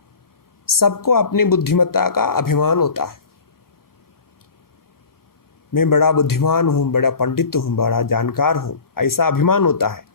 सबको अपनी बुद्धिमत्ता का अभिमान होता है। मैं बड़ा बुद्धिमान हूं, बड़ा पंडित हूं, बड़ा जानकार हूं, ऐसा अभिमान होता है।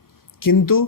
किंतु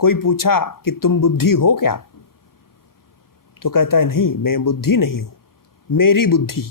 कोई पूछा कि तुम बुद्धि हो क्या, तो कहता है नहीं, मैं बुद्धि नहीं हूं, मेरी बुद्धि।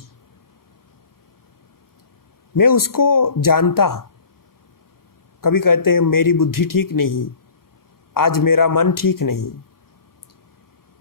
मैं उसको जानता हूं। कभी कहते हैं मेरी बुद्धि ठीक नहीं, आज मेरा मन ठीक नहीं,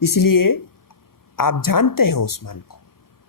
इसलिए आप जानते हैं उस मन को,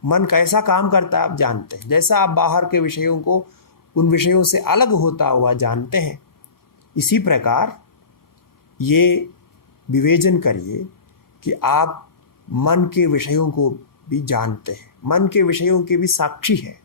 मन कैसा काम करता है आप जानते हैं। जैसा आप बाहर के विषयों को उन विषयों से अलग होता हुआ जानते हैं, इसी प्रकार ये विवेचन करिए कि आप मन के विषयों को भी जानते हैं, मन के विषयों के भी साक्षी है।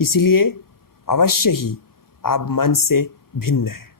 इसलिए अवश्य ही आप मन से भिन्न हैं।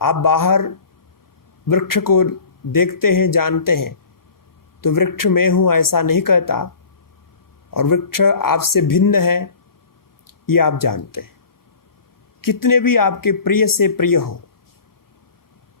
आप बाहर वृक्ष को देखते हैं, जानते हैं, तो वृक्ष मैं हूं ऐसा नहीं कहता, और वृक्ष आपसे भिन्न है ये आप जानते हैं। कितने भी आपके प्रिय से प्रिय हो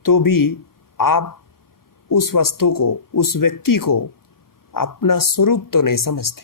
तो भी आप उस वस्तु को, उस व्यक्ति को अपना स्वरूप तो नहीं समझते।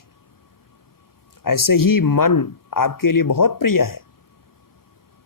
ऐसे ही मन आपके लिए बहुत प्रिय है,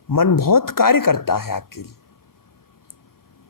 मन बहुत कार्य करता है आपके लिए,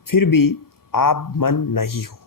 फिर भी आप मन नहीं हो।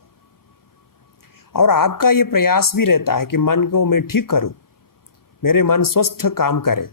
और आपका ये प्रयास भी रहता है कि मन को मैं ठीक करूं, मेरे मन स्वस्थ काम करे,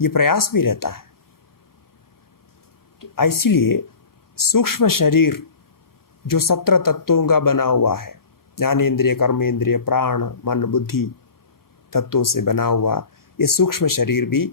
ये प्रयास भी रहता है। तो इसीलिए सूक्ष्म शरीर जो 17 तत्वों का बना हुआ है, ज्ञानेंद्रिय, कर्मेंद्रिय, प्राण, मन, बुद्धि तत्वों से बना हुआ ये सूक्ष्म शरीर भी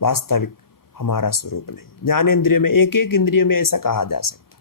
वास्तविक हमारा स्वरूप नहीं। ज्ञानेंद्रिय में एक एक इंद्रिय में ऐसा कहा जा सकता।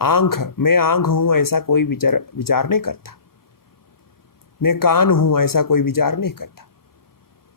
आंख, मैं आंख हूं ऐसा कोई विचार नहीं करता। मैं कान हूं ऐसा कोई विचार नहीं करता।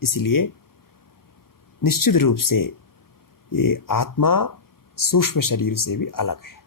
इसलिए निश्चित रूप से ये आत्मा सूक्ष्म शरीर से भी अलग है।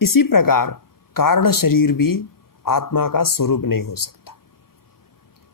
इसी प्रकार कारण शरीर भी आत्मा का स्वरूप नहीं हो सकता।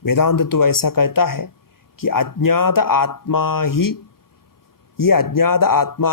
वेदांत तो ऐसा कहता है कि अज्ञात आत्मा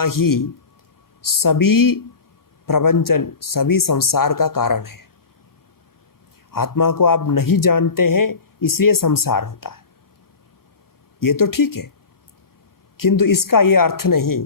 ही सभी प्रपंचन, सभी संसार का कारण है। आत्मा को आप नहीं जानते हैं इसलिए संसार होता है, ये तो ठीक है, किंतु इसका ये अर्थ नहीं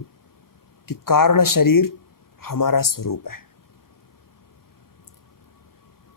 कि कारण शरीर हमारा स्वरूप है।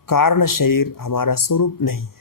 कारण शरीर हमारा स्वरूप नहीं है।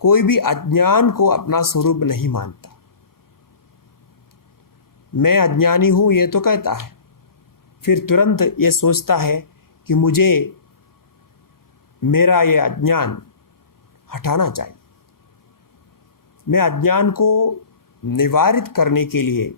कोई भी अज्ञान को अपना स्वरूप नहीं मानता। मैं अज्ञानी हूं ये तो कहता है, फिर तुरंत ये सोचता है कि मुझे मेरा ये अज्ञान हटाना चाहिए। मैं अज्ञान को निवारित करने के लिए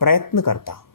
प्रयत्न करता हूं।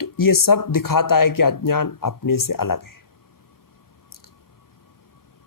तो ये सब दिखाता है कि अज्ञान अपने से अलग है।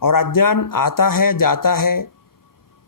और अज्ञान आता है, जाता है,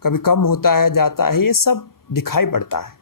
कभी कम होता है, जाता है, ये सब दिखाई पड़ता है।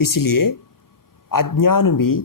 इसलिए अज्ञान भी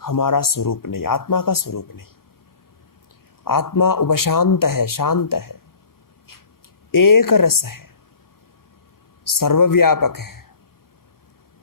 हमारा स्वरूप नहीं, आत्मा का स्वरूप नहीं। आत्मा उपशांत है, शांत है, एक रस है, सर्वव्यापक है,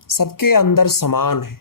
सबके अंदर समान है।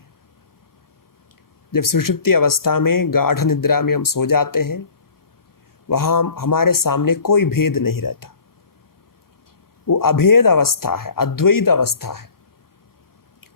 जब सुषुप्ति अवस्था में, गाढ़ निद्रा में हम सो जाते हैं, वहां हमारे सामने कोई भेद नहीं रहता। वो अभेद अवस्था है, अद्वैत अवस्था है,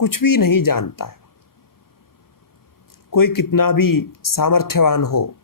कुछ भी नहीं जानता है। कोई कितना भी सामर्थ्यवान हो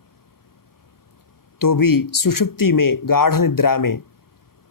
तो भी सुषुप्ति में, गाढ़ निद्रा में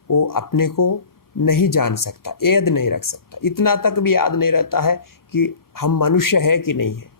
वो अपने को नहीं जान सकता, याद नहीं रख सकता। इतना तक भी याद नहीं रहता है कि हम मनुष्य है कि नहीं है,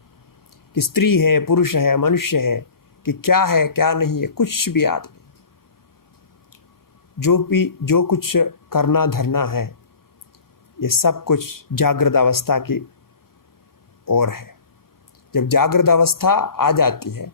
कि स्त्री है, पुरुष है, मनुष्य है, कि क्या है क्या नहीं है, कुछ भी याद नहीं। जो कुछ करना धरना है, ये सब कुछ जागृत अवस्था की ओर है। जब जागृत अवस्था आ जाती है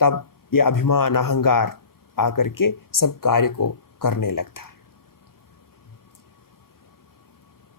तब ये अभिमान, अहंकार आकर के सब कार्य को करने लगता है।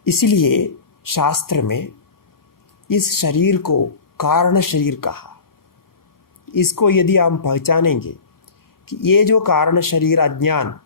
इसलिए शास्त्र में इस शरीर को कारण शरीर कहा। इसको यदि हम पहचानेंगे कि ये जो कारण शरीर अज्ञान,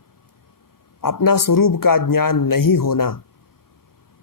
अपना स्वरूप का ज्ञान नहीं होना,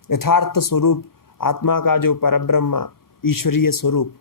यथार्थ स्वरूप आत्मा का जो परब्रह्म ईश्वरीय स्वरूप,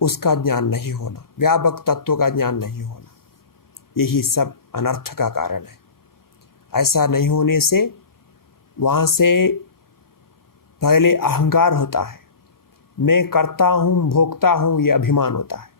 उसका ज्ञान नहीं होना, व्यापक तत्व का ज्ञान नहीं होना, यही सब अनर्थ का कारण है। ऐसा नहीं होने से वहाँ से पहले अहंकार होता है, मैं करता हूँ, भोगता हूँ, ये अभिमान होता है।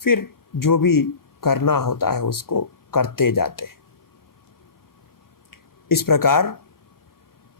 फिर जो भी करना होता है उसको करते जाते हैं। इस प्रकार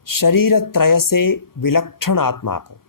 शरीर त्रय से विलक्षण आत्मा को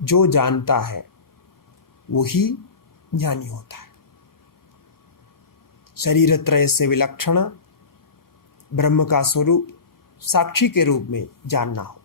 जो जानता है वही ज्ञानी होता है। शरीर त्रय से विलक्षण ब्रह्म का स्वरूप साक्षी के रूप में जानना होगा।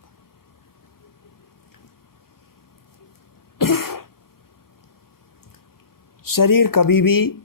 शरीर कभी भी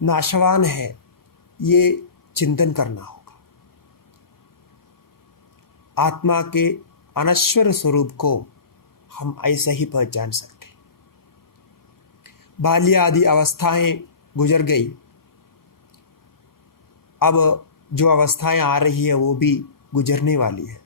नाशवान है, ये चिंतन करना होगा। आत्मा के अनश्वर स्वरूप को हम ऐसे ही पहचान सकते हैं। बाल्य आदि अवस्थाएं गुजर गई, अब जो अवस्थाएं आ रही है वो भी गुजरने वाली है।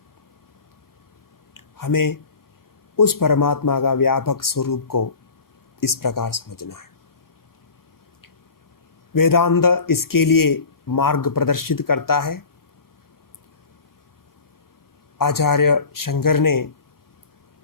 हमें उस परमात्मा का व्यापक स्वरूप को इस प्रकार समझना है। वेदांत इसके लिए मार्ग प्रदर्शित करता है। आचार्य शंकर ने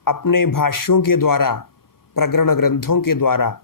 अपने भाष्यों के द्वारा, प्रकरण ग्रंथों के द्वारा,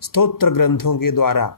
स्तोत्र ग्रंथों के द्वारा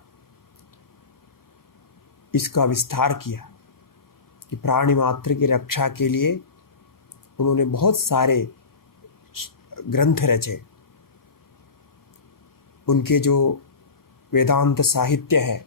इसका विस्तार किया कि प्राणी मात्र की रक्षा के लिए उन्होंने बहुत सारे ग्रंथ रचे। उनके जो वेदांत साहित्य है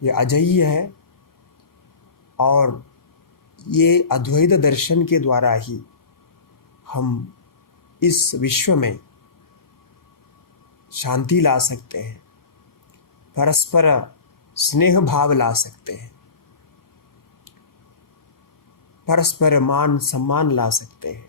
ये अजेय है और ये अद्वैत दर्शन के द्वारा ही हम इस विश्व में शांति ला सकते हैं, परस्पर स्नेह भाव ला सकते हैं, परस्पर मान सम्मान ला सकते हैं,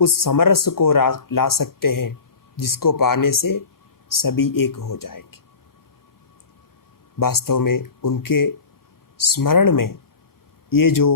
उस समरस को ला सकते हैं जिसको पाने से सभी एक हो जाएंगे। वास्तव में उनके स्मरण में ये जो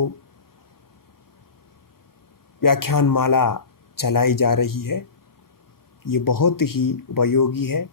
व्याख्यान माला चलाई जा रही है ये बहुत ही उपयोगी है।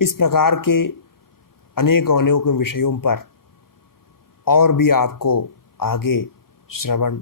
इस प्रकार के अनेक विषयों पर और भी आपको आगे श्रवण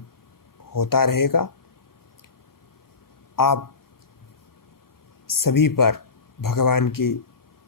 होता रहेगा। आप सभी पर भगवान की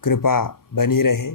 कृपा बनी रहे,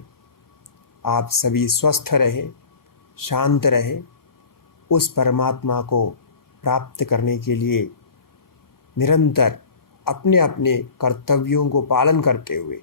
आप सभी स्वस्थ रहे, शांत रहे। उस परमात्मा को प्राप्त करने के लिए निरंतर अपने अपने कर्तव्यों को पालन करते हुए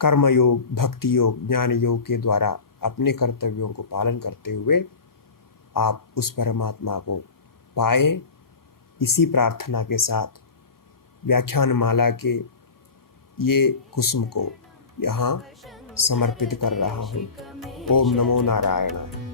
कर्म योग, भक्ति योग, ज्ञान योग के द्वारा अपने कर्तव्यों को पालन करते हुए आप उस परमात्मा को पाए। इसी प्रार्थना के साथ व्याख्यान माला के ये कुसुम को यहाँ समर्पित कर रहा हूँ। ओम नमो नारायणाय।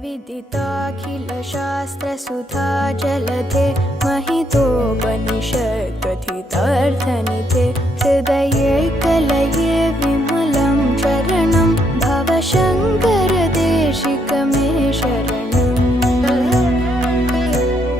विदिताखिल शास्त्र सुधा जलधे महितोपनिषत् कथितार्थनिधे हृदये कलये विमलं शरणं भवशङ्कर देशिक मे शरणं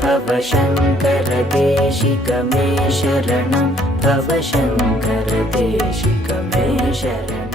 भवशङ्कर देशिक मे शरणं भवशङ्कर देशिक मे शरणं।